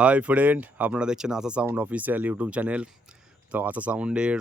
Hi friend, আপনারা দেখছেন আশা sound official YouTube channel. তো আশা সাউন্ডের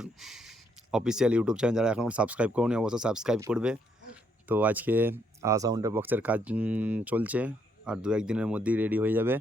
অফিসিয়াল ইউটিউব চ্যানেল যারা এখনও সাবস্ক্রাইব করুন অবশ্যই সাবস্ক্রাইব করবে। তো আজকে আশা সাউন্ডের বক্সের কাজ চলছে, আর 2-1 দিনের মধ্যেই রেডি হয়ে যাবে।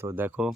তো দেখো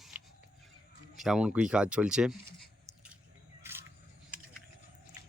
কেমন কী কাজ চলছে।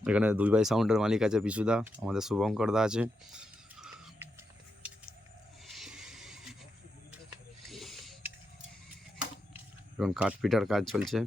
এখানে 2 ভাই সাউন্ডের মালিক আছে বিশুদা, আমাদের শুভঙ্কর দা আছে। এখন কাঠ পিটার কাজ চলছে।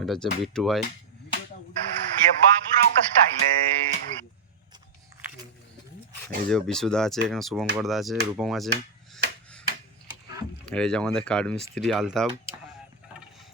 এটা হচ্ছে বিট্টু ভাই। এই যে বিশুদা আছে, এখানে শুভঙ্কর দা আছে, রূপম আছে। এই যে আমাদের কাঠ মিস্ত্রি আলতাব,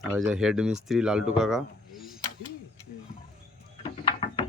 আর এই যে হেড মিস্ত্রি লালটু কাকা।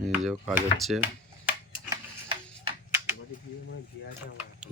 এই যে কাজ হচ্ছে,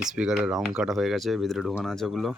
স্পিকারের রাউন্ড কাটা হয়ে গেছে, ভিতরে ঢোকানো আছে ওগুলো।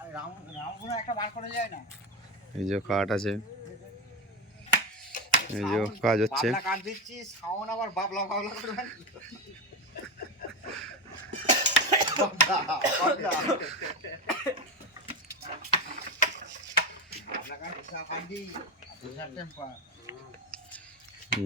এই যে কাঠ আছে, এই যে কাজ হচ্ছে।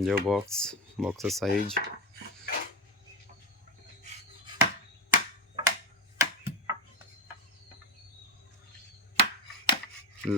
যে বক্সের সাইজ,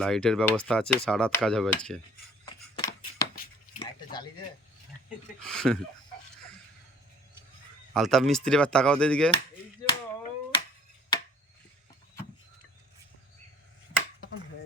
লাইটের ব্যবস্থা আছে, সারা রাত কাজ হবে আজকে। আলতাফ মিস্ত্রি এবার তাকাও তো এদিকে।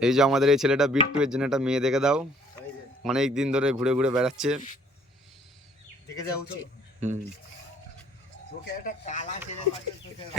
এই যে আমাদের এই ছেলেটা বিট্টু, এর জন্য একটা মেয়ে দেখে দাও। অনেক দিন ধরে ঘুরে ঘুরে বেড়াচ্ছে।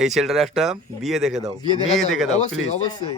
এই ছেলেটার একটা বিয়ে দেখে দাও, মেয়ে দেখে দাও প্লিজ,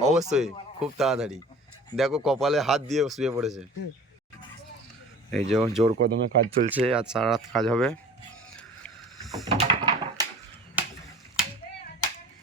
অবশ্যই খুব তাড়াতাড়ি। দেখো কপালে হাত দিয়ে শুয়ে পড়েছে। এই যে জোর কদমে কাজ চলছে, আজ সারা রাত কাজ হবে।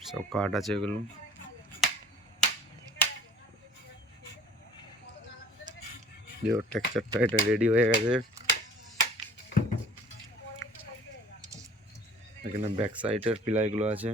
সব কাঠ আছে এগুলো। যে টেক্সচারটা এটা রেডি হয়ে গেছে। এখানে ব্যাক সাইডের পিলারগুলো আছে।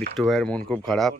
বিট্টু ভাইয়ের মন খুব খারাপ।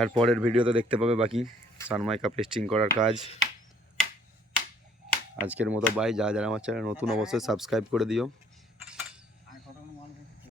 আর পরের ভিডিওতে দেখতে পাবে বাকি সানমাইকা পেস্টিং করার কাজ। আজকের মতো বাই। যারা যারা আমার চ্যানেল নতুন অবশ্যই সাবস্ক্রাইব করে দিও।